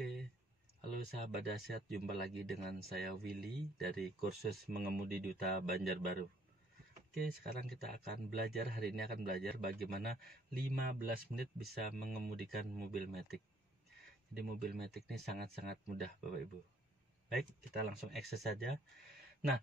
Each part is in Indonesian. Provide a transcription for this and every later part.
Oke, halo sahabat dahsyat, jumpa lagi dengan saya Willy dari kursus mengemudi Duta Banjarbaru. Oke, sekarang kita akan belajar, hari ini akan belajar bagaimana 15 menit bisa mengemudikan mobil Matic. Jadi mobil Matic ini sangat-sangat mudah Bapak Ibu. Baik, kita langsung akses saja. Nah,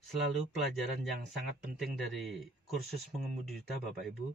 selalu pelajaran yang sangat penting dari kursus mengemudi Duta Bapak Ibu,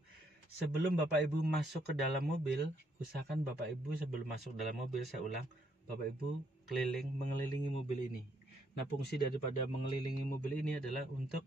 sebelum Bapak Ibu masuk ke dalam mobil, usahakan Bapak Ibu sebelum masuk dalam mobil, saya ulang, Bapak Ibu mengelilingi mobil ini. Nah, fungsi daripada mengelilingi mobil ini adalah untuk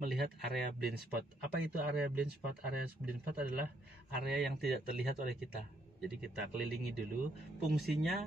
melihat area blind spot. Apa itu area blind spot? Area blind spot adalah area yang tidak terlihat oleh kita. Jadi kita kelilingi dulu. Fungsinya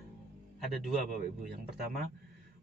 ada dua Bapak Ibu. Yang pertama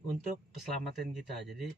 untuk keselamatan kita. Jadi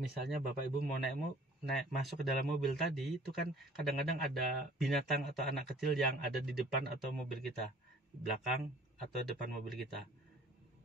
misalnya Bapak Ibu mau naik masuk ke dalam mobil tadi, itu kan kadang-kadang ada binatang atau anak kecil yang ada di depan atau mobil kita, belakang atau depan mobil kita,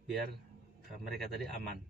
biar mereka tadi aman.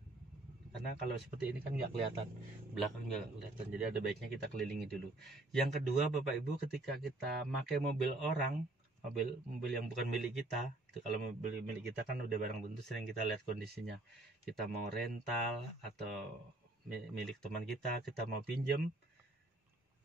Karena kalau seperti ini kan nggak kelihatan, belakang nggak kelihatan, jadi ada baiknya kita kelilingi dulu. Yang kedua Bapak Ibu, ketika kita pakai mobil orang, mobil yang bukan milik kita, itu kalau mobil milik kita kan udah barang tentu sering kita lihat kondisinya, kita mau rental atau milik teman kita mau pinjam,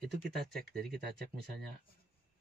itu kita cek. Jadi kita cek misalnya,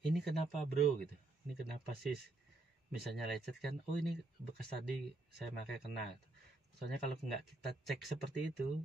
ini kenapa bro gitu, ini kenapa sis, misalnya lecet kan, oh ini bekas tadi saya pakai kena. Soalnya kalau nggak kita cek seperti itu,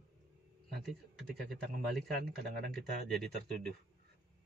nanti ketika kita kembalikan kadang-kadang kita jadi tertuduh.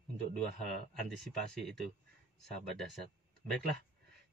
Untuk dua hal antisipasi itu sahabat dahsyat. Baiklah,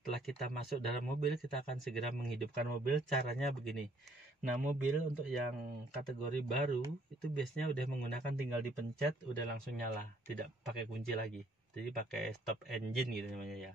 setelah kita masuk dalam mobil, kita akan segera menghidupkan mobil. Caranya begini. Nah, mobil untuk yang kategori baru itu biasanya udah menggunakan, tinggal dipencet udah langsung nyala, tidak pakai kunci lagi. Jadi pakai stop engine gitu namanya ya.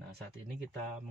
Nah, saat ini kita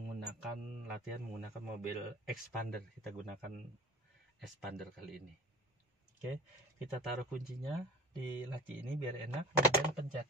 latihan menggunakan mobil expander. Kita gunakan expander kali ini. Oke, kita taruh kuncinya di laci ini biar enak, kemudian pencet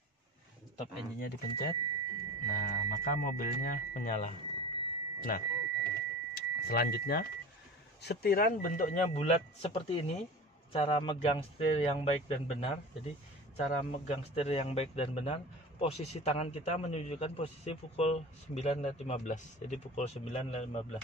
stop engine-nya, dipencet. Nah, maka mobilnya menyala. Nah, selanjutnya setiran bentuknya bulat seperti ini. Cara megang setir yang baik dan benar. Jadi cara megang setir yang baik dan benar, posisi tangan kita menunjukkan posisi pukul 9.15. Jadi pukul 9.15.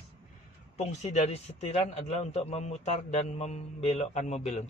Fungsi dari setiran adalah untuk memutar dan membelokkan mobil,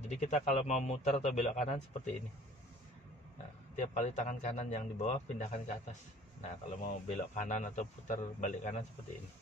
Jadi kita kalau mau mutar atau belok kanan seperti ini. Nah, tiap kali tangan kanan yang di bawah pindahkan ke atas. Nah, kalau mau belok kanan atau putar balik kanan seperti ini.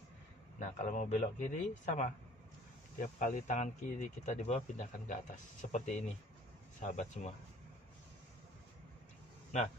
Nah, kalau mau belok kiri sama, tiap kali tangan kiri kita di bawah pindahkan ke atas seperti ini sahabat semua. Nah,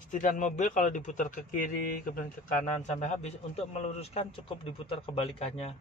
setiran mobil kalau diputar ke kiri kemudian ke kanan sampai habis, untuk meluruskan cukup diputar kebalikannya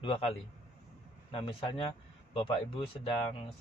2 kali. Nah, misalnya Bapak Ibu sedang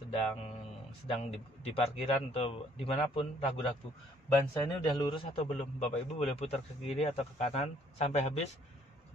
di parkiran atau dimanapun, ragu-ragu ban saya ini udah lurus atau belum, Bapak Ibu boleh putar ke kiri atau ke kanan sampai habis,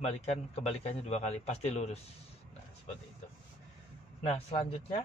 kebalikannya 2 kali, pasti lurus. Nah, seperti itu. Nah, selanjutnya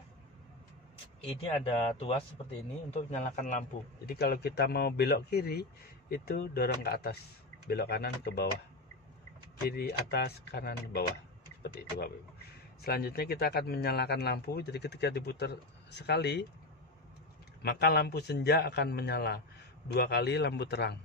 ini ada tuas seperti ini untuk menyalakan lampu. Jadi kalau kita mau belok kiri, itu dorong ke atas, belok kanan ke bawah, kiri atas, kanan bawah, seperti itu Bapak Ibu. Selanjutnya kita akan menyalakan lampu. Jadi ketika diputar sekali, maka lampu senja akan menyala. 2 kali lampu terang.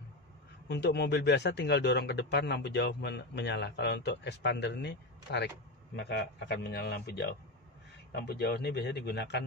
Untuk mobil biasa tinggal dorong ke depan, lampu jauh menyala. Kalau untuk expander ini tarik, maka akan menyala lampu jauh. Lampu jauh ini biasanya digunakan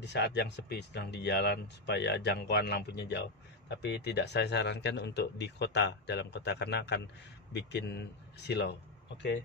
di saat yang sepi, sedang di jalan, supaya jangkauan lampunya jauh. Tapi tidak saya sarankan untuk di kota, dalam kota, karena akan bikin silau. Oke.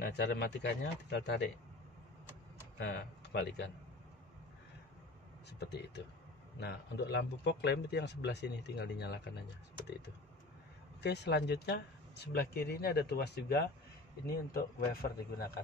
Nah, cara matikannya tinggal tarik. Nah, kembalikan. Seperti itu. Nah, untuk lampu fog lamp itu yang sebelah sini tinggal dinyalakan aja, seperti itu. Oke, selanjutnya sebelah kiri ini ada tuas juga. Ini untuk waver digunakan.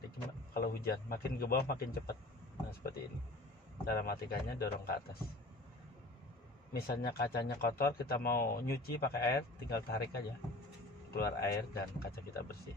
Jadi, kalau hujan makin ke bawah makin cepat. Nah, seperti ini. Cara matikannya dorong ke atas. Misalnya kacanya kotor, kita mau nyuci pakai air, tinggal tarik aja, keluar air dan kaca kita bersih.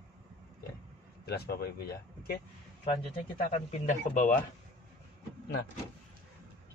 Oke, jelas Bapak Ibu ya. Oke, selanjutnya kita akan pindah ke bawah. Nah,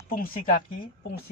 fungsi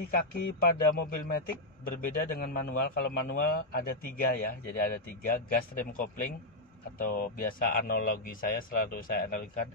kaki pada mobil Matic berbeda dengan manual. Kalau manual ada 3 ya, jadi ada 3, gas, rem, kopling, atau biasa analogi saya selalu saya analogikan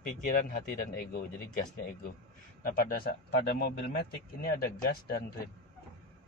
pikiran, hati, dan ego. Jadi gasnya ego. Nah, pada mobil Matic ini ada gas dan rem.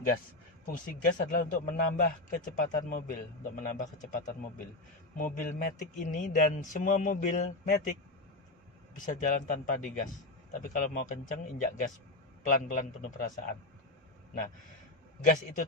Gas, Fungsi gas adalah untuk menambah kecepatan mobil, Mobil matic ini dan semua mobil matic bisa jalan tanpa digas. Tapi kalau mau kencang, injak gas pelan-pelan penuh perasaan. Nah, gas itu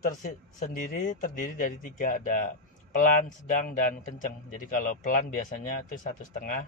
sendiri terdiri dari 3, ada pelan, sedang, dan kencang. Jadi kalau pelan biasanya itu 1,5,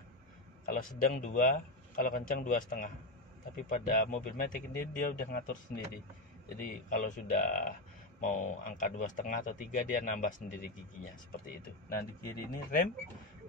kalau sedang 2, kalau kencang 2,5. Tapi pada mobil matic ini dia udah ngatur sendiri. Jadi kalau sudah mau angka 2,5 atau 3, dia nambah sendiri giginya seperti itu. Nah, di kiri ini rem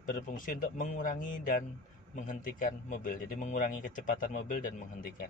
berfungsi untuk mengurangi dan menghentikan mobil. Jadi mengurangi kecepatan mobil dan menghentikan.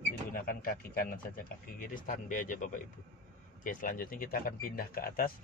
Digunakan kaki kanan saja, kaki kiri standby aja Bapak Ibu. Oke, selanjutnya kita akan pindah ke atas.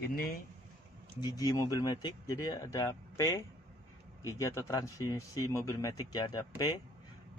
Ini gigi mobil matic. Jadi ada P, gigi atau transmisi mobil matic ya, ada P,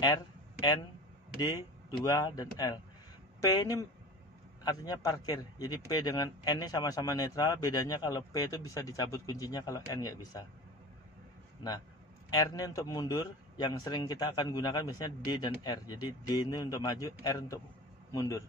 R, N, D, 2, dan L. P ini artinya parkir. Jadi P dengan N ini sama-sama netral. Bedanya kalau P itu bisa dicabut kuncinya, kalau N nggak bisa. Nah, R ini untuk mundur. Yang sering kita akan gunakan biasanya D dan R. Jadi D ini untuk maju, R untuk mundur.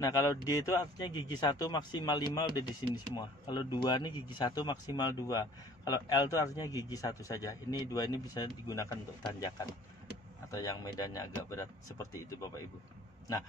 Nah, kalau D itu artinya gigi 1 maksimal 5 udah di sini semua. Kalau 2 ini gigi 1 maksimal 2. Kalau L itu artinya gigi 1 saja. Ini 2 ini bisa digunakan untuk tanjakan atau yang medannya agak berat seperti itu Bapak Ibu. Nah,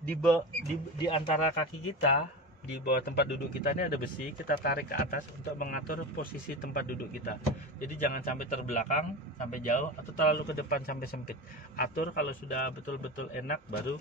di antara kaki kita, di bawah tempat duduk kita ini ada besi. Kita tarik ke atas untuk mengatur posisi tempat duduk kita. Jadi jangan sampai terbelakang, sampai jauh, atau terlalu ke depan sampai sempit. Atur, kalau sudah betul-betul enak baru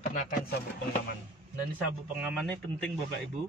kenakan sabuk pengaman. Dan ini sabuk pengaman ini penting Bapak Ibu.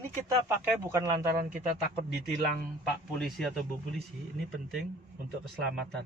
Ini kita pakai bukan lantaran kita takut ditilang Pak Polisi atau Bu Polisi. Ini penting untuk keselamatan.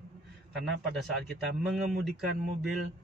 Karena pada saat kita mengemudikan mobil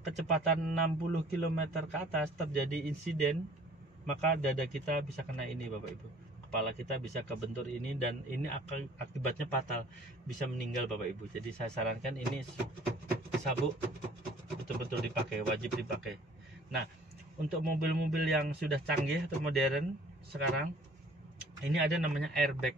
kecepatan 60 km ke atas terjadi insiden, maka dada kita bisa kena ini Bapak Ibu. Kepala kita bisa kebentur ini, dan ini akibatnya fatal, bisa meninggal Bapak Ibu. Jadi saya sarankan ini sabuk betul-betul dipakai, wajib dipakai. Nah, untuk mobil-mobil yang sudah canggih atau modern sekarang, ini ada namanya airbag.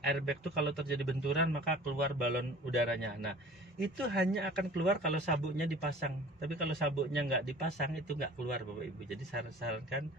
Airbag itu kalau terjadi benturan maka keluar balon udaranya. Nah, itu hanya akan keluar kalau sabuknya dipasang. Tapi kalau sabuknya nggak dipasang, itu nggak keluar Bapak Ibu. Jadi saya sarankan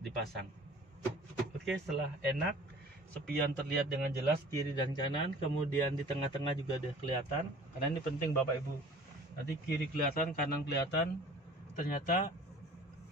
dipasang. Oke, setelah enak, spion terlihat dengan jelas kiri dan kanan, kemudian di tengah-tengah juga udah kelihatan. Karena ini penting Bapak Ibu. Nanti kiri kelihatan, kanan kelihatan. Ternyata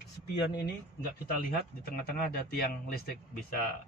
spion ini nggak kita lihat, di tengah-tengah ada tiang listrik, bisa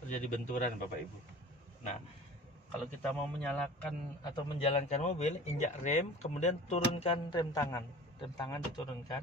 terjadi benturan Bapak Ibu. Nah, kalau kita mau menyalakan atau menjalankan mobil, injak rem, kemudian turunkan rem tangan. Rem tangan diturunkan.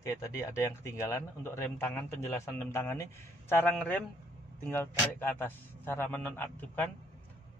Oke, tadi ada yang ketinggalan. Untuk rem tangan, penjelasan rem tangan ini, cara ngerem tinggal tarik ke atas. Cara menonaktifkan,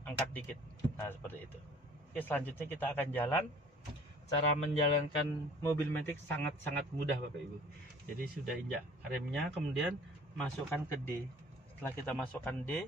angkat dikit. Nah, seperti itu. Oke, selanjutnya kita akan jalan. Cara menjalankan mobil matic sangat-sangat mudah Bapak Ibu. Jadi sudah injak remnya, kemudian masukkan ke D. Setelah kita masukkan D,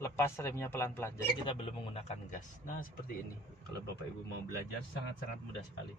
lepas remnya pelan-pelan. Jadi kita belum menggunakan gas. Nah, seperti ini. Kalau Bapak Ibu mau belajar, sangat-sangat mudah sekali.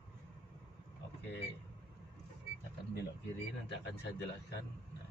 Oke, kita akan belok kiri, nanti akan saya jelaskan. Nah,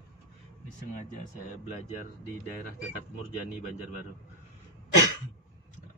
ini sengaja saya belajar di daerah dekat Murjani, Banjarbaru. Nah,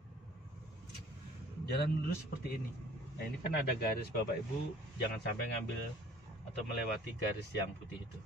jalan lurus seperti ini. Nah, ini kan ada garis Bapak Ibu, jangan sampai ngambil atau melewati garis yang putih itu.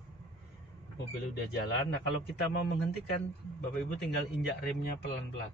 Mobil udah jalan. Nah, kalau kita mau menghentikan, Bapak Ibu tinggal injak remnya pelan-pelan.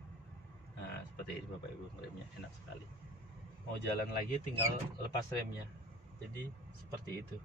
Nah, seperti ini Bapak Ibu, remnya enak sekali. Mau jalan lagi tinggal lepas remnya. Jadi seperti itu.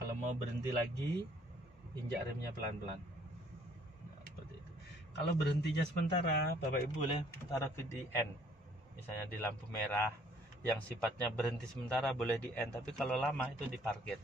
Kalau mau berhenti lagi, injak remnya pelan-pelan. Nah, seperti itu. Kalau berhentinya sementara, Bapak Ibu boleh taruh di N. Misalnya di lampu merah yang sifatnya berhenti sementara boleh di N, tapi kalau lama itu di parkir.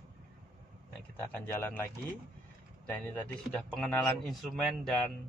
Nah, kita akan jalan lagi. Nah, ini tadi sudah pengenalan instrumen dan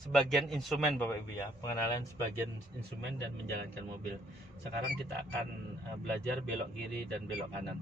sebagian instrumen Bapak Ibu ya, pengenalan sebagian instrumen dan menjalankan mobil. Sekarang kita akan belajar belok kiri dan belok kanan.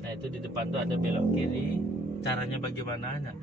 Nah, itu di depan tuh ada belok kiri. Caranya bagaimana? Nah,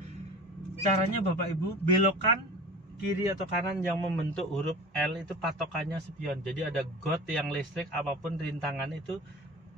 caranya Bapak Ibu belokkan kiri atau kanan yang membentuk huruf L itu patokannya spion. Jadi ada got yang listrik, apapun rintangan itu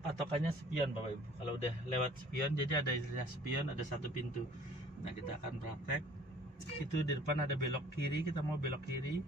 patokannya spion Bapak Ibu. Kalau udah lewat spion, jadi ada istilah spion, ada satu pintu. Nah, kita akan praktek. Itu di depan ada belok kiri, kita mau belok kiri,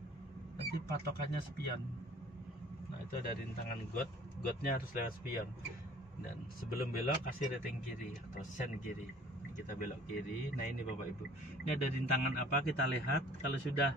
nanti patokannya spion. Nah, itu ada rintangan got, gotnya harus lewat spion. Dan sebelum belok kasih rating kiri atau sen kiri. Kita belok kiri. Nah ini Bapak Ibu, ini ada rintangan apa, kita lihat. Kalau sudah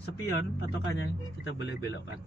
spion patokannya, kita boleh belokkan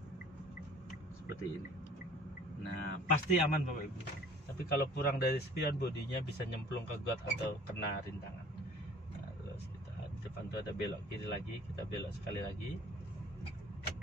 seperti ini. Nah pasti aman Bapak Ibu. Tapi kalau kurang dari spion, bodinya bisa nyemplung ke got atau kena rintangan. Nah terus kita depan tuh ada belok kiri lagi, kita belok sekali lagi.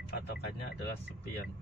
Patokannya adalah spion.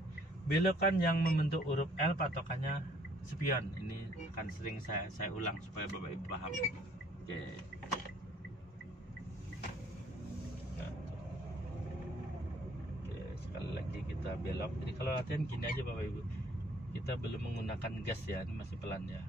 Belokan yang membentuk huruf L patokannya spion. Ini akan sering saya ulang supaya Bapak Ibu paham. Oke. Nah, oke, sekali lagi kita belok. Jadi kalau latihan gini aja Bapak Ibu. Kita belum menggunakan gas ya, ini masih pelan ya.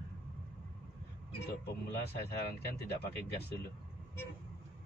Untuk pemula saya sarankan tidak pakai gas dulu.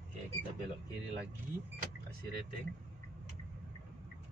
Oke, kita belok kiri lagi, kasih rating.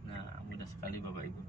Nah, mudah sekali Bapak Ibu.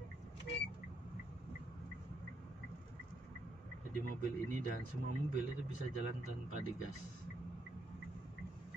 Jadi mobil ini dan semua mobil itu bisa jalan tanpa digas.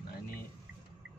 Nah ini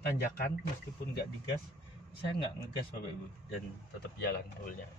tanjakan, meskipun nggak digas, saya nggak ngegas Bapak Ibu, dan tetap jalan mobilnya.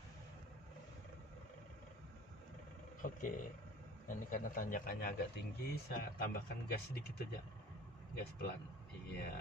Oke, nah ini karena tanjakannya agak tinggi, saya tambahkan gas sedikit aja, gas pelan. Iya.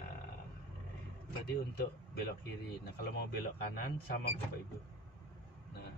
Tadi untuk belok kiri. Nah kalau mau belok kanan sama Bapak Ibu. Nah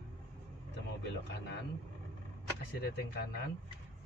kita mau belok kanan, kasih rating kanan.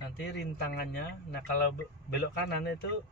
Nanti rintangannya, nah kalau belok kanan itu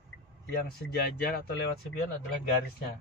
yang sejajar atau lewat spion adalah garisnya.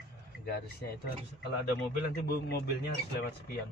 Nah, garisnya itu harus, kalau ada mobil nanti mobilnya harus lewat spion.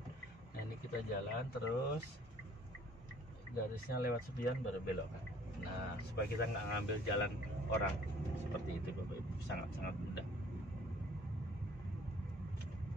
Nah ini kita jalan terus, garisnya lewat spion baru belokkan. Nah supaya kita nggak ngambil jalan orang seperti itu Bapak Ibu, sangat-sangat mudah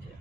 ya.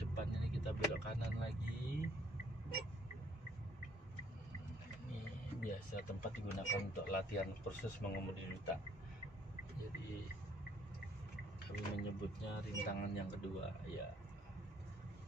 Depan ini kita belok kanan lagi. Ini biasa tempat digunakan untuk latihan kursus mengemudi duta. Jadi kami menyebutnya rintangan yang kedua ya.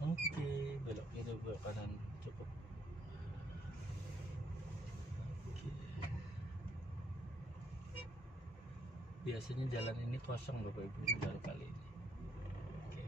Oke, belok kiri, belok kanan, cukup. Oke. Biasanya jalan ini kosong Bapak Ibu, baru kali ini. Oke,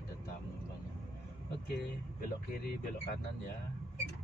ada tamu banyak. Oke, belok kiri, belok kanan ya.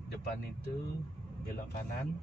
Depan itu belok kanan.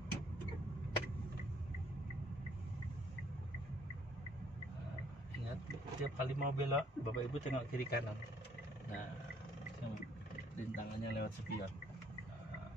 Nah, ingat, tiap kali mau belok Bapak Ibu tengok kiri kanan. Nah rintangannya lewat spion. Nah,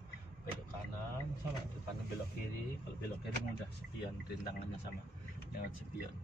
belok kanan sama, depannya belok kiri. Kalau belok kiri mudah, spion, rintangannya sama lewat spion.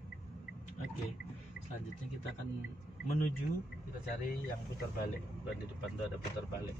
Oke, selanjutnya kita akan menuju, kita cari yang putar balik. Dan di depan itu ada putar balik.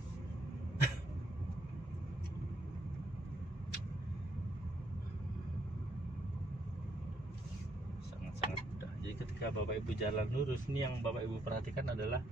Sangat-sangat mudah. Jadi ketika Bapak Ibu jalan lurus, ini yang Bapak Ibu perhatikan adalah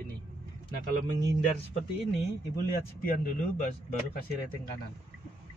ini. Nah kalau menghindar seperti ini, Ibu lihat spion dulu, baru kasih rating kanan.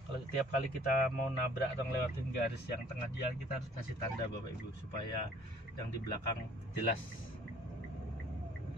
Kalau tiap kali kita mau nabrak atau ngelewatin garis yang tengah jalan, kita harus kasih tanda Bapak Ibu, supaya yang di belakang jelas.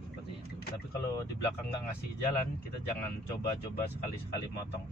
Seperti itu. Tapi kalau di belakang nggak ngasih jalan, kita jangan coba-coba sekali-sekali motong.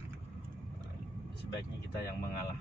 Sebaiknya kita yang mengalah.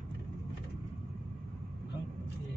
Oke.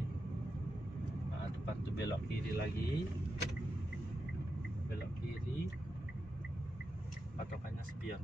Nah depan tuh belok kiri lagi. Belok kiri, patokannya spion.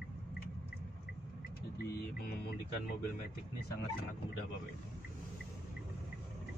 Jadi mengemudikan mobil Matic ini sangat-sangat mudah Bapak Ibu.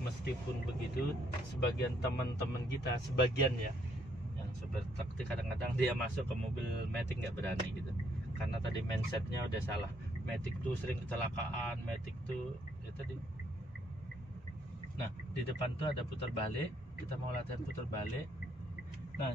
Meskipun begitu, sebagian teman-teman kita, sebagian ya, yang super taktik, kadang-kadang dia masuk ke mobil Matic nggak berani gitu, karena tadi mindsetnya udah salah. Matic tuh sering kecelakaan, Matic tuh ya tadi. Nah di depan tuh ada putar balik, kita mau latihan putar balik. Nah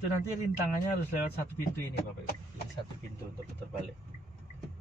itu nanti rintangannya harus lewat satu pintu ini Bapak Ibu. Ini satu pintu untuk putar balik.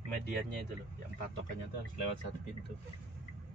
Mediannya itu loh, yang patokannya itu harus lewat satu pintu.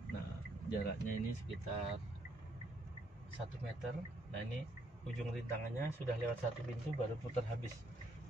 Nah jaraknya ini sekitar 1 meter. Nah ini ujung rintangannya sudah lewat satu pintu, baru putar habis.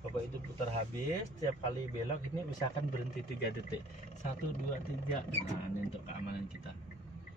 Bapak itu putar habis, setiap kali belok ini usahakan berhenti 3 detik. 1, 2, 3. Nah ini untuk keamanan kita.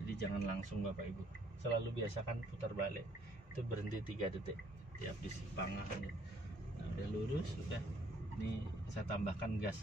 Jadi jangan langsung Bapak Ibu, selalu biasakan putar balik itu berhenti 3 detik tiap di Sipangan. Nah udah lurus, udah. Ini saya tambahkan gas.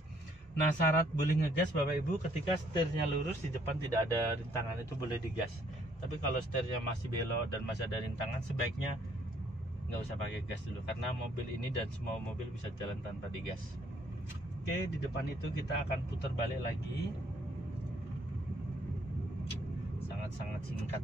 Nah syarat boleh ngegas Bapak Ibu, ketika setirnya lurus, di depan tidak ada rintangan, itu boleh digas. Tapi kalau setirnya masih belok dan masih ada rintangan, sebaiknya nggak usah pakai gas dulu, karena mobil ini dan semua mobil bisa jalan tanpa digas. Oke, di depan itu kita akan putar balik lagi. Sangat-sangat singkat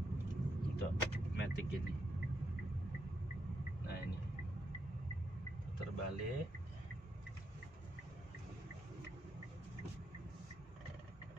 untuk Matic ini. Nah, ini putar balik,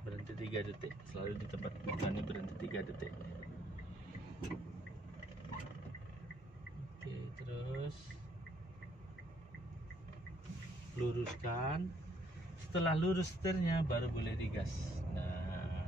berhenti 3 detik, selalu di tempat ini berhenti 3 detik. Oke, terus luruskan. Setelah lurus setirnya baru boleh digas. Nah,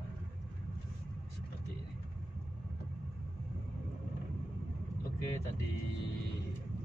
seperti ini. Oke, tadi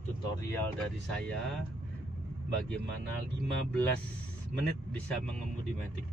tutorial dari saya bagaimana 15 menit bisa mengemudi Matic.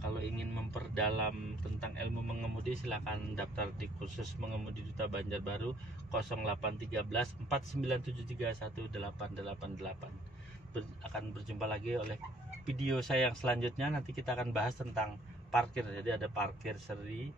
Kalau ingin memperdalam tentang ilmu mengemudi, silakan daftar di kursus mengemudi Duta Banjarbaru 0813 4973 1888. Akan berjumpa lagi oleh video saya yang selanjutnya. Nanti kita akan bahas tentang parkir. Jadi ada parkir seri,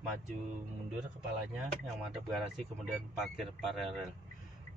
maju mundur kepalanya yang madep garasi, kemudian parkir paralel.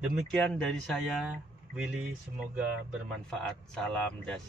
Demikian dari saya, Willy, semoga bermanfaat. Salam dasi.